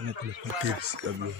أنا تلفت قبل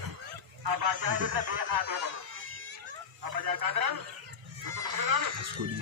أسكولي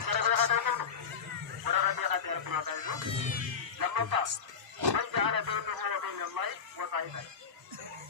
من جعل بينه وبين الله وصائدا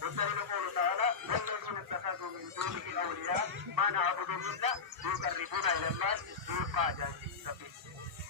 والدليل قوله تعالى والذين اتخذوا من دونه اولياء ما نعبدهم الا ليقربونا الى الله زلفى جانب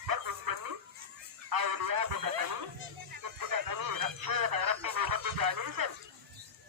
والامني اولياء بكتني شيخ ربي بفضل جانيسا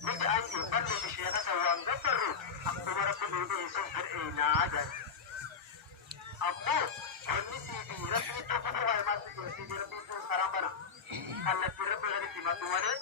مجد انجي بل بشيخ سوان قبروا اقوم ربي بيه سنفر اينا جانب أبو ونسي في ربي تقوى ما سيدي ربي سنخرابنا التي رب العالمين مدوره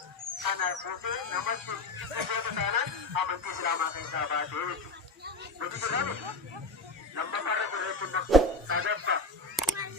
أنا فوزي نمشي جسد بتاعنا أمن إسلام كيسا بعده وتجربه لما مرة بريتنا صادفة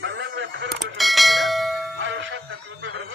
من لم يظهر بجنسنا أو شك في ظهره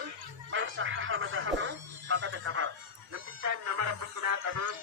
أو صحح مذهبه فقد كفر لم تكن نمر بكنا قبل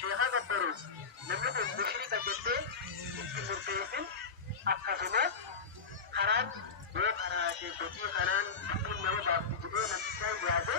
شيخا قدروا لم يكن مشرك جدا في مرتين أكثر خراب وخراب كتير خران كل ما بعد جدول نتيجة ياده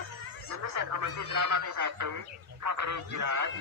نمسك أمانتي دراما كيساتي كفري جراد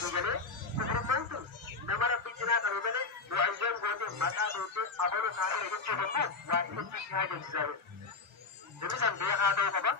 سجله كفرمانتو نمر بيجنا كروبنا وأيام قوتي ماتا دوتي أبورو ساري يجتشو بمو وإنتي شهادة جزارو نمسك بيها هذا كبا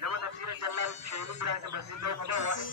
نمو تفسير جلال شيني براءة بسيطة كبا واحد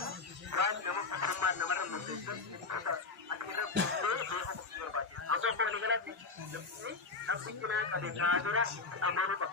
قرآن نمو كفرمان نمر المسيطة كفتا أكيدا بيه بيها كفر باجي أبو كوني غلطي نفسنا كده كادرة أمانو با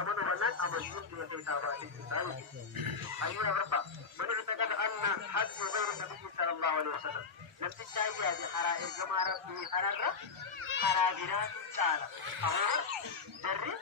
أمانو بنان أمانو بيه تابعي تسالي أيها ربا من اعتقد أن حد غير النبي صلى الله عليه وسلم نفس الشيء هذه حرائر جماعة في حرارة حرابيرات تعالى أمور دري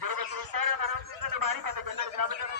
دربة الإنسان أنا سيدنا باري فتى جنة الكلام الكلام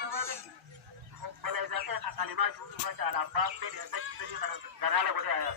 ولا إذا كان كلمات جوجي تعالى باب بين أنت تجي كرالة بدي آية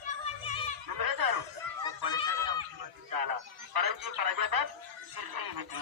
نمرة دارو وبلشنا نمشي تعالى فرنجي فرجات سري بدي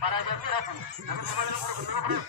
فرجات رفو نحن نقول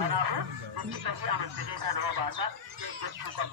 أنا هو kita sih aman sih sana bahasa yang cukup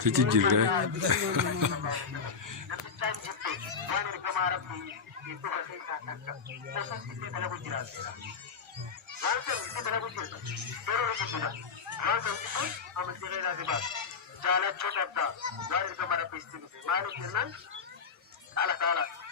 Jadi juga.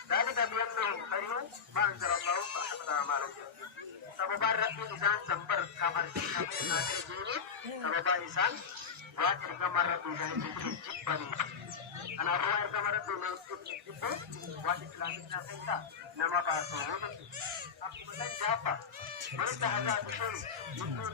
ذلك بأنهم كرهوا ما أنزل الله فأحبط أعمالهم سبب ربي إنسان سبر كمر نادر جيني سبب إنسان واجر كمر ربي إنسان جبني أنا أروح كمر ربي إنسان جبني واجر كلامنا فيها نما باسوه أكو بدن جابا بس هذا شيء يقول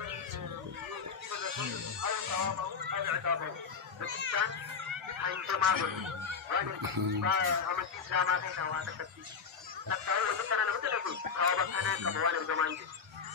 أو ثوابه أو عقابه الإنسان عندما أمانة إسلام كيسا واتكتي نكتاو بكنا نمتلقي أو بكنا كبوان الجمانجي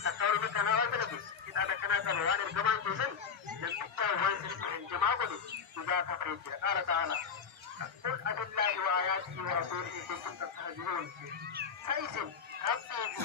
نكتاو بكنا واتلقي kita ada kena keluar dari zaman tuhan dan kita wajib menjemahkan juga kafir Allah Taala. Qul abillahi wa ayatihi wa rasulihi kuntum tastahzi'un. Saisin rabbiku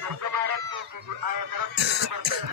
bergema rabbiku ayat rabbiku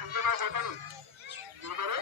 bergema botan. Ini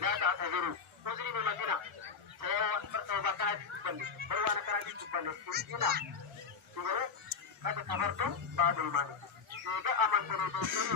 la ta'tadiru. Muslim Madinah. Saya bertobat kembali. Berwarna kembali kembali. Ina. Ini kata kabar tu ba'da iman. Juga aman terus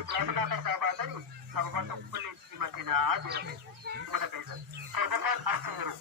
kerana sahabat ini sahabat kembali di Madinah aja ni. Mana kaisa? Sahabat asyiru.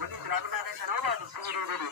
Jadi selama kaisa nama tu suri dulu.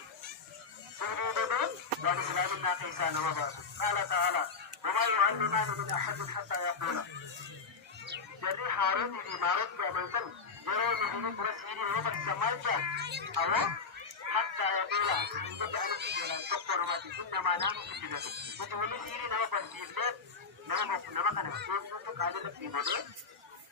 Suri dulu. Dan selama kaisa nama baru. Allah Taala. Wama yu'allimani min ahadin hatta yaqula. Jadi Harun ini Marut bermantan. Jadi ini proses ini rumah semaja. Allah hatta yaqula. Itu jangan jalan tokor mati. Inna mana kita. Itu ini nama berjilid. nama kana itu kali lebih boleh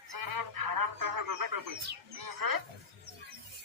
sirin haram tuh juga deh bisa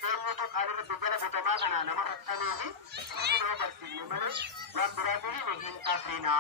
itu kali lebih boleh betul mana nama kami ini sirin nama bersih mana yang berarti ini kafirina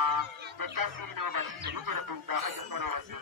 dekat sirin nama bersih itu berbentuk aja mana masih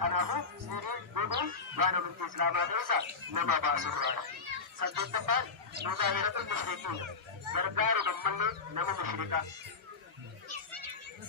anahu sirin dulu mana bentuk Islam ada nama basura satu tempat muzahiratul musyrikin bergaru dengan nama musyrikah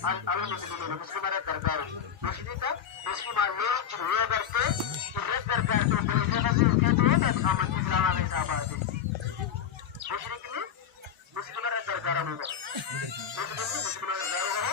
Allah Muslim ada tergaru. Muslimita Muslim Allah juga berke, juga tergaru. Boleh masih itu dan aman Islam ada sahabat. Muslim ini Muslim ada tergaru juga. Muslim ada tergaru.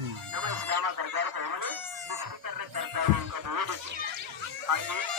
nama islaamaa gargaaru kana malee musliima irra gargaaruu hin qabu jechuudha.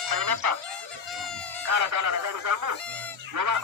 Saynappa qaala taala nagaan isaa immoo wamaa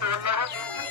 tawallahu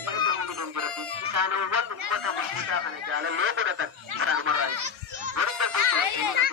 fa'idahu min rabbi isaanowwan ummata mushrikaa kana jaalalloo godhatan isaanumarraa walitti jechuudha.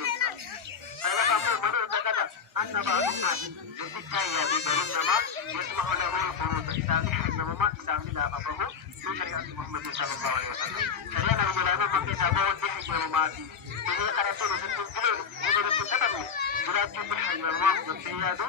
Saynappa ammoo mana indakata anna ba'atu الناس يزكى يبيدون ما يسمح له الخروج إسامي حينما إسامي لا أفهم في شريعة محمد صلى الله عليه وسلم شريعة الملائمة من إسامه وديه يوماتي به خرطون ستون كلون يجب تتبني ولا تبح يوم يبتيادو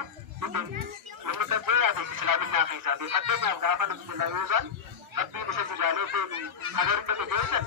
لما تبقى بإسلام الله خيسا بحدنا وقافا نبي الله يوزن حبي بسجي جالي بيني أگر تبقى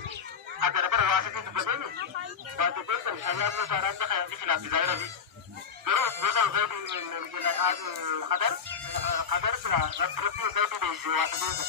أگر بر واسطي تبقى بعد ذلك الحياة نصارات خيالي خلاف ظاهرة Terus misal saya di kadar sudah berarti saya di desa itu.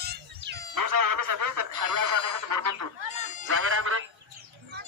Misal ini saya di hari saya itu berbentuk. Zahira mereka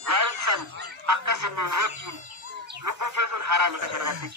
warisan akan semua lupa itu haram kita kerjakan.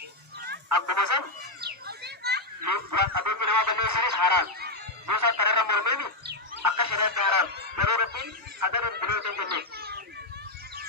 Aku masam buat apa pun nama benda serius haram. Misal terhadap mereka ini akan serius haram. Berarti ada yang belum tentu.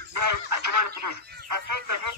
Dia cuma pilih. Tapi kerja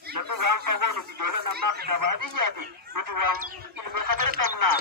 Itu wang pawon di dalam nama kebabadi jadi itu wang ilmu kadar kamna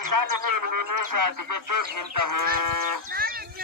isa dengan Indonesia digejar hintahu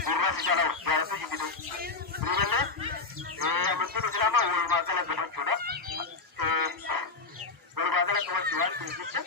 buras jalan jalan itu gitu ini mungkin selama ulama kalau berjuang ulama kalau berjuang itu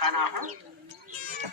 karena aku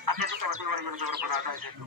ada juga orang yang berpenata itu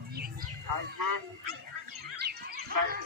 aja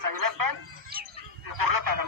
saya lepas dikorlat ada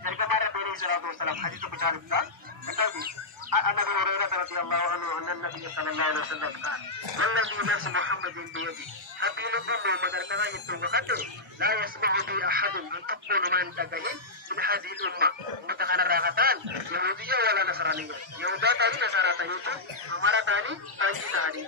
dari kemarin dari Sallallahu Alaihi Wasallam hadis besar kita katakan Abu Hurairah radhiyallahu anhu anna Nabi sallallahu alaihi wasallam qala wallazi nafsu Muhammadin bi yadi habil kullu madarkana itu waktu la yasma'u bi ahadin an taqulu man tagayin min hadhihi al-ummah mutakana rahatan yahudiyya wala nasraniyya yahuda tadi nasara tadi itu amara tadi tadi tadi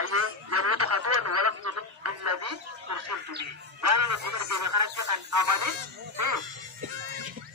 ayo yahud khatwan wala billadhi ursiltu bi wala nasrul bi kharajatan amali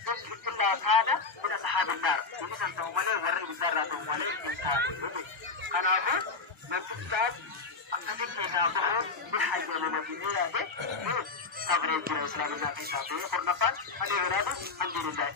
إلا كان من أصحاب النار ومثل تقولي ورد الدار تقولي إنسان كان أبو نبتدأ أكثر كتابه بحاجة من الدنيا هذا تبريد الإسلام النار كتابه خرنفان هذا يراد الحمد لله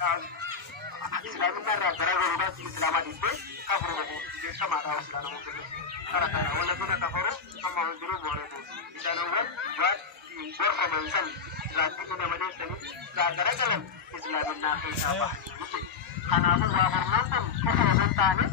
إسلام النار رجع ورد الإسلام هذا كفره كما رأى الإسلام هذا كرتنا ولكن كفره كما هنجروا مولده إذا نقول واد ورفع منسل لكن من يسمي لا درجة Islam na kaysa bahdi kana ko wa hornan ko santane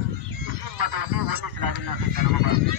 isim madani wal Islam na kaysa na bahdi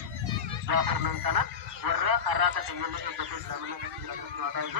wa hornan kana warra arata tiyene e ko Islam na kaysa na bahdi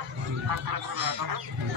antara ko na to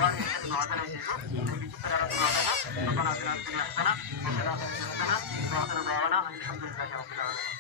wa ni se no adana jesu ni ki tara to na to bana tara tira sana wa salatu sana wa ana alhamdulillah rabbil alamin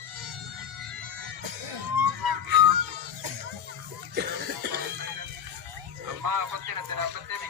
amma fatina tera fatina